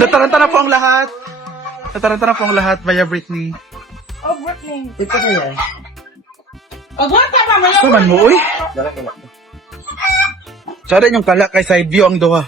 Nataranta na po ang lahat. Nataranta na po ang lahat via Britney. Oh, Britney. Ito na yan. Pagwata pa mo Gusto man mo, uy. Sada yung kala kay side view ang duha.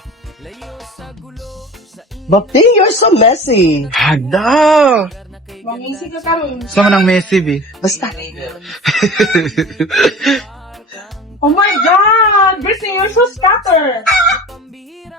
Bapti, you're so messy. Hada! Mangisi ka karon. Sama ng Messi, be. Basta. Oh my God! Britney, you're so scattered.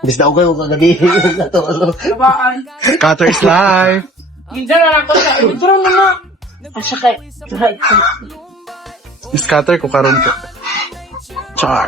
Bis na ako kayo kagabihin na to. Babaan. Cutter is life. Ginda na lang ko sa intro mo na. Asya kay. Right. Scatter ko karon ko. Char.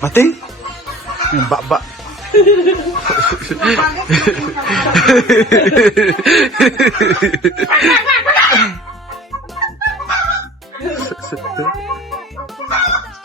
Pati? Yung baba.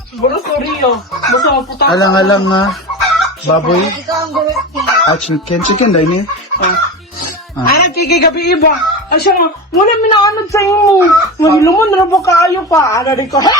Siguro sorry oh. Basta maputa. Alang-alang nga. Baboy. Ikaw ang gawin. Ah, chicken. Chicken dahil niya. Ay, nagkikay gabi iba. Ay siya nga, wala minaanod sa iyo mo. Mahilumon na ba kaayo pa? Ano rin ko, ha?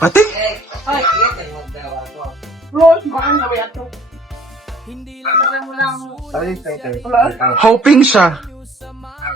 Pati? Rose, baka ang gawin ato. Hoping siya.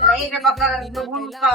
Ay, napakalugon ka.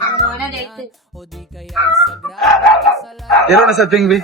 Ano na dito? Iro na sa ting, be.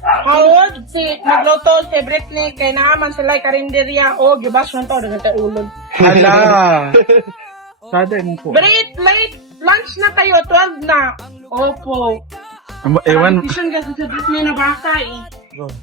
Hawag si magluto si Britney kay naaman sila karinderya o gibas man to dagat ulod. Hala. Sada mo po. Brit, late lunch na tayo 12 na. Opo. Ewan. Isang kasi si Britney na baka eh.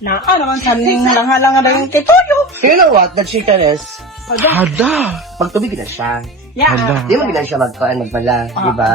Na naman saning halang-halang na yung tituyo. You know what? The chicken is, Hada. magtubig na siya. Yeah. Hala. Di mo gina siya magpala, di ba?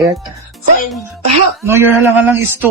Eh, No, your halang-halang is to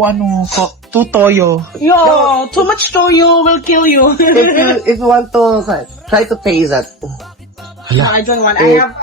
to toyo. Yo, too much toyo will kill you. if you want to try to taste that. No, I don't want. I have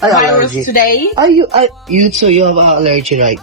virus allergy. today. You too, you have allergy, right?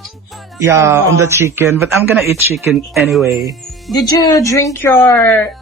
Yeah, on the chicken, but I'm gonna eat chicken anyway. Did you drink your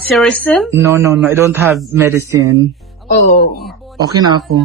Sericin? No, I don't have medicine. Oh. Okay na ako.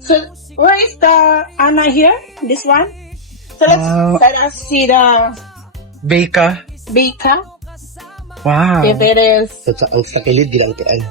So where is the Anna here? This one? So let us see the Beka. Bika. Wow. If it is, Ang sakilid, ginangtian.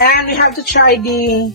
and we have to try the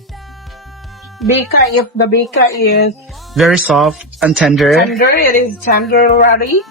Bika. If the Bika is Very soft and tender. tender, it is tender already.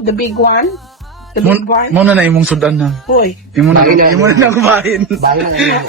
The big one. The big one. Muna na imong sudan na. Boy. Imo na Bahin na. kumain. Bahay na lang.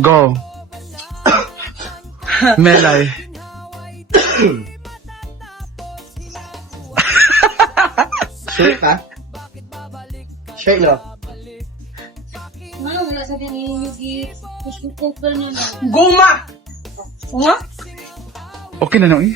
Go. Melay. Sure ka? Sure, no? Guma. Nga? Okay na no eh.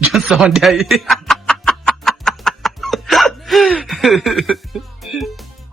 Just sa day.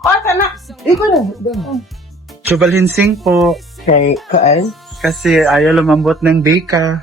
Kota na. Ikaw na. Chubalhinsing po. Kay, kaan? Kasi ayaw lumambot ng beka.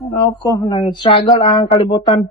Ako, nag-struggle ang kalibutan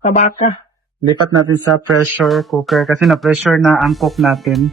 sa baka. Lipat natin sa pressure cooker kasi na-pressure na ang cook natin.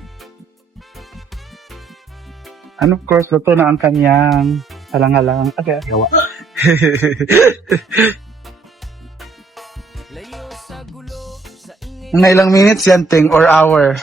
And of course, luto na ang kanyang halang-halang. Okay. Gawa. Mga ilang minutes yan, Ting, or hour?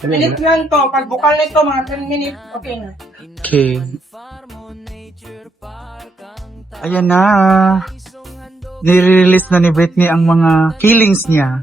Minute lang to. Pag bukal nito, mga 10 minutes, okay na. Okay. Ayan na. Nire-release na ni Britney ang mga feelings niya.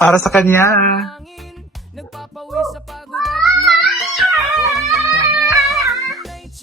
Para sa kanya.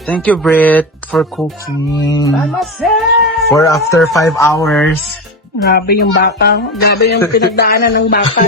Thank you, Brit, for cooking. For after 5 hours. Grabe yung baka. Grabe yung pinagdaanan ng baka.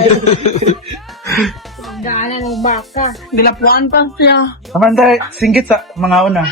Pinagdaanan ng baka. Dilapuan pa siya. Amanda, singgit sa mga una.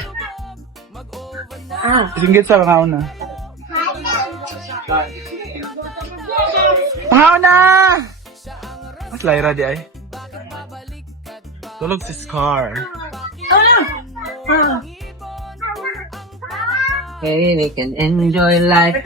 Singgit sa mga una. Mga una! Mas Lyra di ay. Tulog si Scar. Hey, we can enjoy life.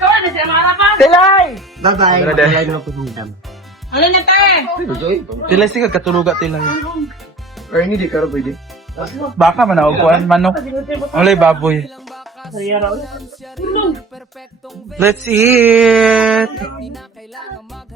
Tilay! Bye-bye. Tara, dahil. Bye-bye na po hingam. Ano na tayo? Enjoy. Tilay sige katuluga tilay. Or hindi ka rin pwede. Baka manauguan manok. Ulay baboy. Let's eat!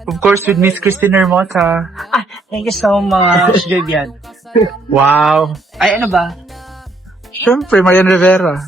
Of course, with Miss Christine Hermosa. Thank you so much, Julian. Wow! Ay, ano ba? Siyempre, Marian Rivera.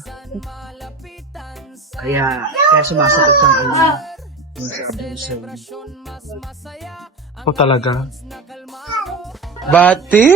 Kaya sumasagot siyang ano. Ako talaga. Bati!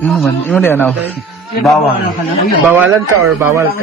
Ano man? Yun yan ako. Bawal. Bawalan ka or bawal ka?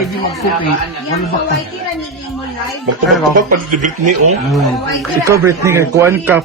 Ikaw, Britney, kuhan ka.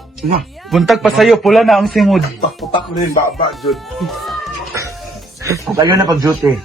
Buntag pa sa'yo, pula na ang simod. Putak mo na yung baba, Jud. Tayo na pag-duty.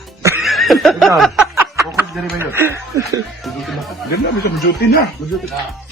Ganda, may duty na.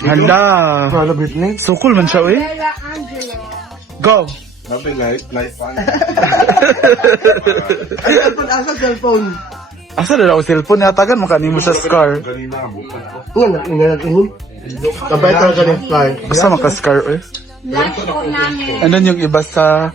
Handa. Ano, Britney? Sukul man siya, eh. Go! Sabi, light fan. Ay, asa cellphone? Asa na ako cellphone? Natagan mo kanimo sa Scar. Kanina, bukan ko. Nga, ingat. Kapay ka ka ng fly. Basta maka-Scar, eh. Ano yung iba sa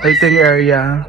waiting area?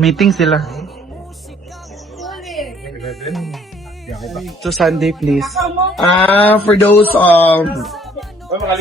Meeting sila. To Sunday, please. For those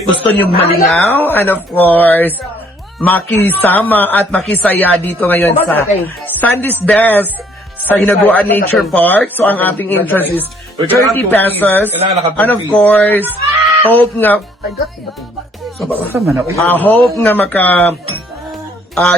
gusto nyo malingaw, and of course, makisama at makisaya dito ngayon sa Sunday's Best sa Hinaguan Nature Park. So, ang ating interest is 30 pesos. And of course, hope nga, Basta man ako. hope nga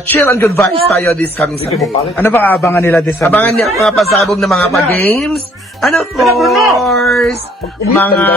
chill and good vibes tayo this coming Sunday. Ano ba abangan nila this Sunday? Abangan niya ang mga pasabog na mga pa-games. And of course, mga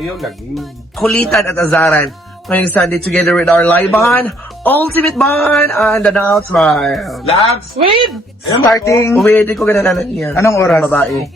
Ayaw lagi. kulitan at azaran ngayong Sunday together with our live band, Ultimate Band, and the Now Smile. Lags! Wait! Starting. Uwi, di ko ganananan niya. Anong oras? Babae.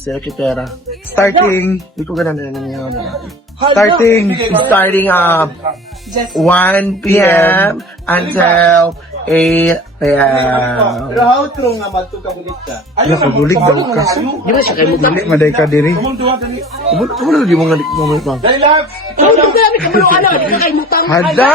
Sekretera. Starting. Di ko ganananan niya. Starting. Starting 1 p.m. until 8 p.m. how true nga matugkabulit ka? Nakagulig daw ka. Di ba siya kayo mo? Dili, maday ka diri. Kumulo di mo nga mo ito. Dali, Lags! Hada!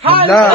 Hada!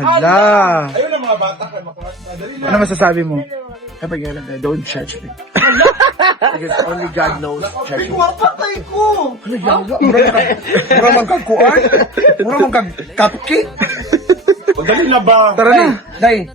Hada! Ayaw na mga bata kayo makakas. Dali na. Ano masasabi mo? Kapag yan, don't judge me. Because only God knows. Judge me. Patay ko! Mura mang kagkuan. Mura mang kagkapki. Dali na ba? Tara na. Day,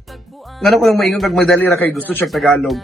ngano ko yung maingon kag magdali ra kay gusto siya Tagalog.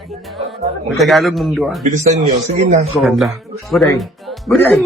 Tagalog mong duwa. Bilisan niyo. Sige na. Hada. Goday. Goday.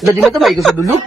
Dadi mo tamay ko sa dulog.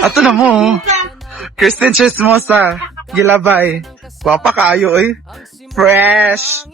Ato na mo. Kristen Chismosa. Gilabay. Guwapa kaayo eh. Fresh.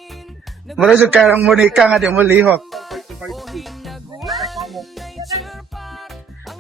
Mura siya karang Monica nga di mo lihok.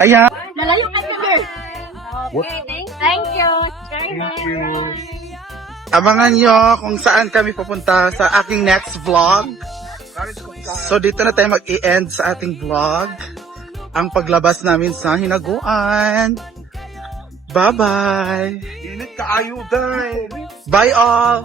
Ayan. Malayo ka girl. Okay, thank you. Thank you. Abangan nyo kung saan kami pupunta sa aking next vlog. So dito na tayo mag-i-end sa ating vlog. Ang paglabas namin sa Hinaguan. Bye-bye. Init ka ayo, day. Bye all.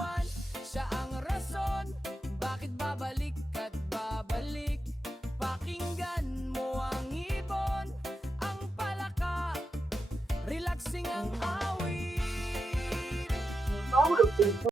Siya ang rason, bakit babalik at babalik. Pakinggan mo ang ibon, ang palaka, relaxing ang awit.